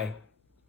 Hi,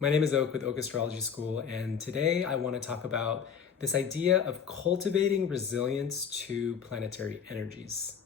my name is Oak with Oak Astrology School, and today I want to talk about this idea of cultivating resilience to planetary energies.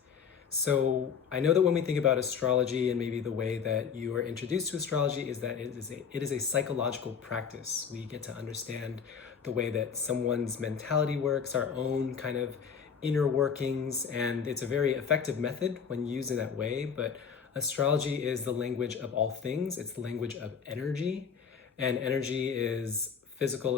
So, I know that when we think about astrology and maybe the way that you are introduced to astrology is that it is a psychological practice. We get to understand the way that someone's mentality works, our own kind of inner workings, and it's a very effective method when used in that way. But astrology is the language of all things, it's the language of energy, and energy is physical,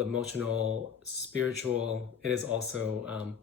emotional, spiritual. It is also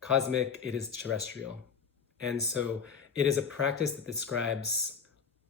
cosmic, it is terrestrial. And so it is a practice that describes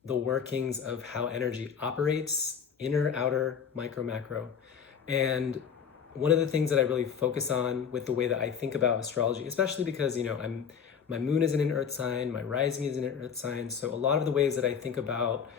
the workings of how energy operates, inner, outer, micro, macro. And one of the things that I really focus on with the way that I think about astrology, especially because, my moon is in an earth sign, my rising is in an earth sign. So a lot of the ways that I think about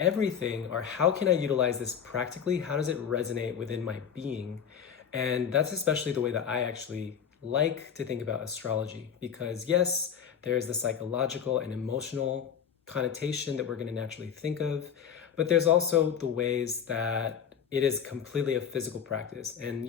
everything are how can I utilize this practically? How does it resonate within my being? And that's especially the way that I actually like to think about astrology because, yes, there's the psychological and emotional connotation that we're going to naturally think of, but there's also the ways that it is completely a physical practice. And,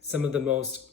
some of the most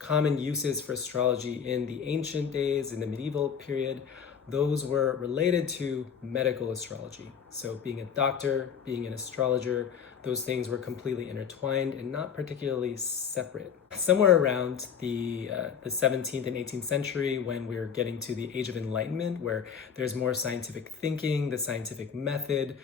common uses for astrology in the ancient days, in the medieval period, those were related to medical astrology. So being a doctor, being an astrologer, those things were completely intertwined and not particularly separate. Somewhere around the 17th and 18th century, when we're getting to the Age of Enlightenment, where there's more scientific thinking, the scientific method,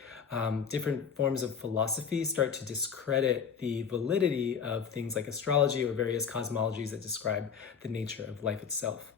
different forms of philosophy start to discredit the validity of things like astrology or various cosmologies that describe the nature of life itself.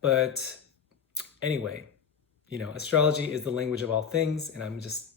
But anyway, astrology is the language of all things, and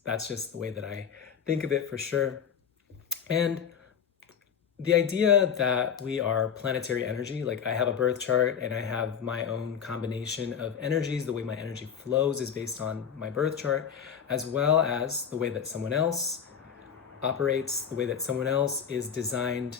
that's just the way that I think of it for sure. And the idea that we are planetary energy, like I have a birth chart and I have my own combination of energies, the way my energy flows is based on my birth chart, as well as the way that someone else operates, the way that someone else is designed.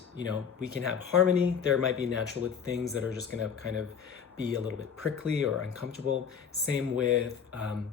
We can have harmony. There might be natural things that are just going to kind of be a little bit prickly or uncomfortable. Same with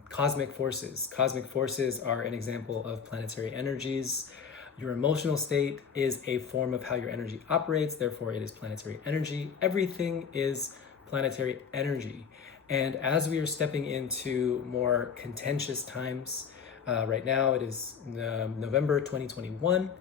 cosmic forces. Cosmic forces are an example of planetary energies. Your emotional state is a form of how your energy operates, therefore it is planetary energy. Everything is planetary energy. And as we are stepping into more contentious times, right now it is November 2021,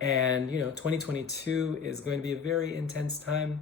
and 2022 is going to be a very intense time.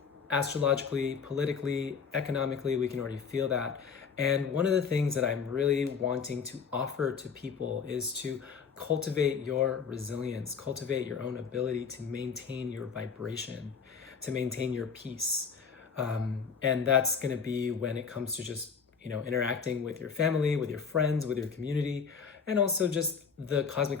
Astrologically, politically, economically, we can already feel that. And one of the things that I'm really wanting to offer to people is to cultivate your resilience, cultivate your own ability to maintain your vibration, to maintain your peace. And that's going to be when it comes to just, interacting with your family, with your friends, with your community, and also just the cosmic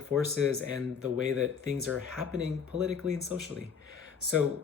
forces and the way that things are happening politically and socially. So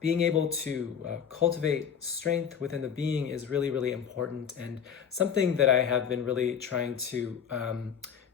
being able to cultivate strength within the being is really, really important. And something that I have been really trying to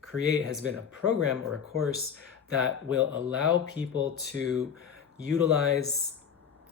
create has been a program or a course that will allow people to utilize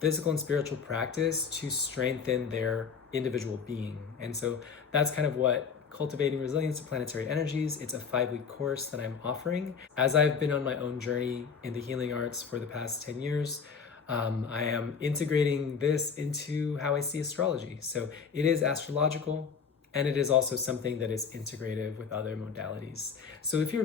physical and spiritual practice to strengthen their individual being. And so that's kind of what Cultivating Resilience to Planetary Energies. It's a 5-week course that I'm offering. As I've been on my own journey in the healing arts for the past 10 years, I am integrating this into how I see astrology. So it is astrological, and it is also something that is integrative with other modalities. So if you're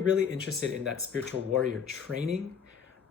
really interested in that spiritual warrior training,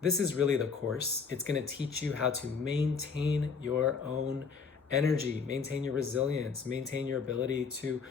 this is really the course. It's going to teach you how to maintain your own energy, maintain your resilience, maintain your ability to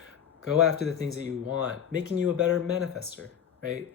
go after the things that you want, making you a better manifester, right?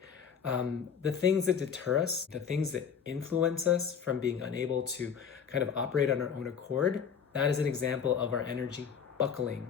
The things that deter us, the things that influence us from being unable to kind of operate on our own accord, that is an example of our energy buckling.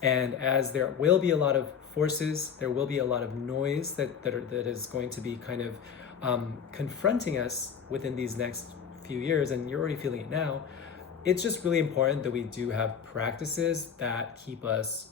And as there will be a lot of forces, there will be a lot of noise that is going to be kind of confronting us within these next few years, and you're already feeling it now. It's just really important that we do have practices that keep us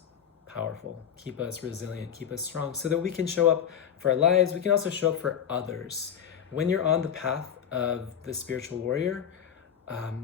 powerful, keep us resilient, keep us strong, so that we can show up for our lives. We can also show up for others. When you're on the path of the spiritual warrior,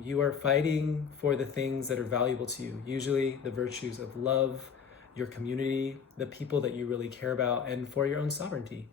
you are fighting for the things that are valuable to you, usually the virtues of love, your community, the people that you really care about, and for your own sovereignty.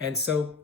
And so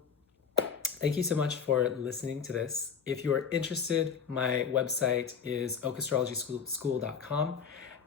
thank you so much for listening to this. If you are interested, my website is orchestrologyschool.com,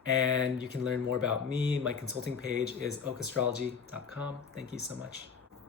and you can learn more about me. My consulting page is orchestrology.com. Thank you so much.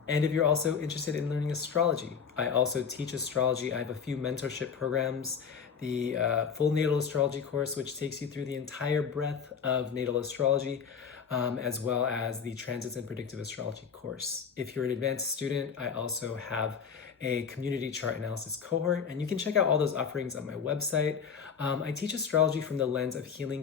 And if you're also interested in learning astrology, I also teach astrology. I have a few mentorship programs, the full natal astrology course, which takes you through the entire breadth of natal astrology, as well as the transits and predictive astrology course. If you're an advanced student, I also have a community chart analysis cohort, and you can check out all those offerings on my website. I teach astrology from the lens of healing,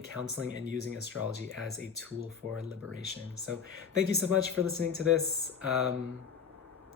counseling, and using astrology as a tool for liberation. So thank you so much for listening to this.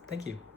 Thank you.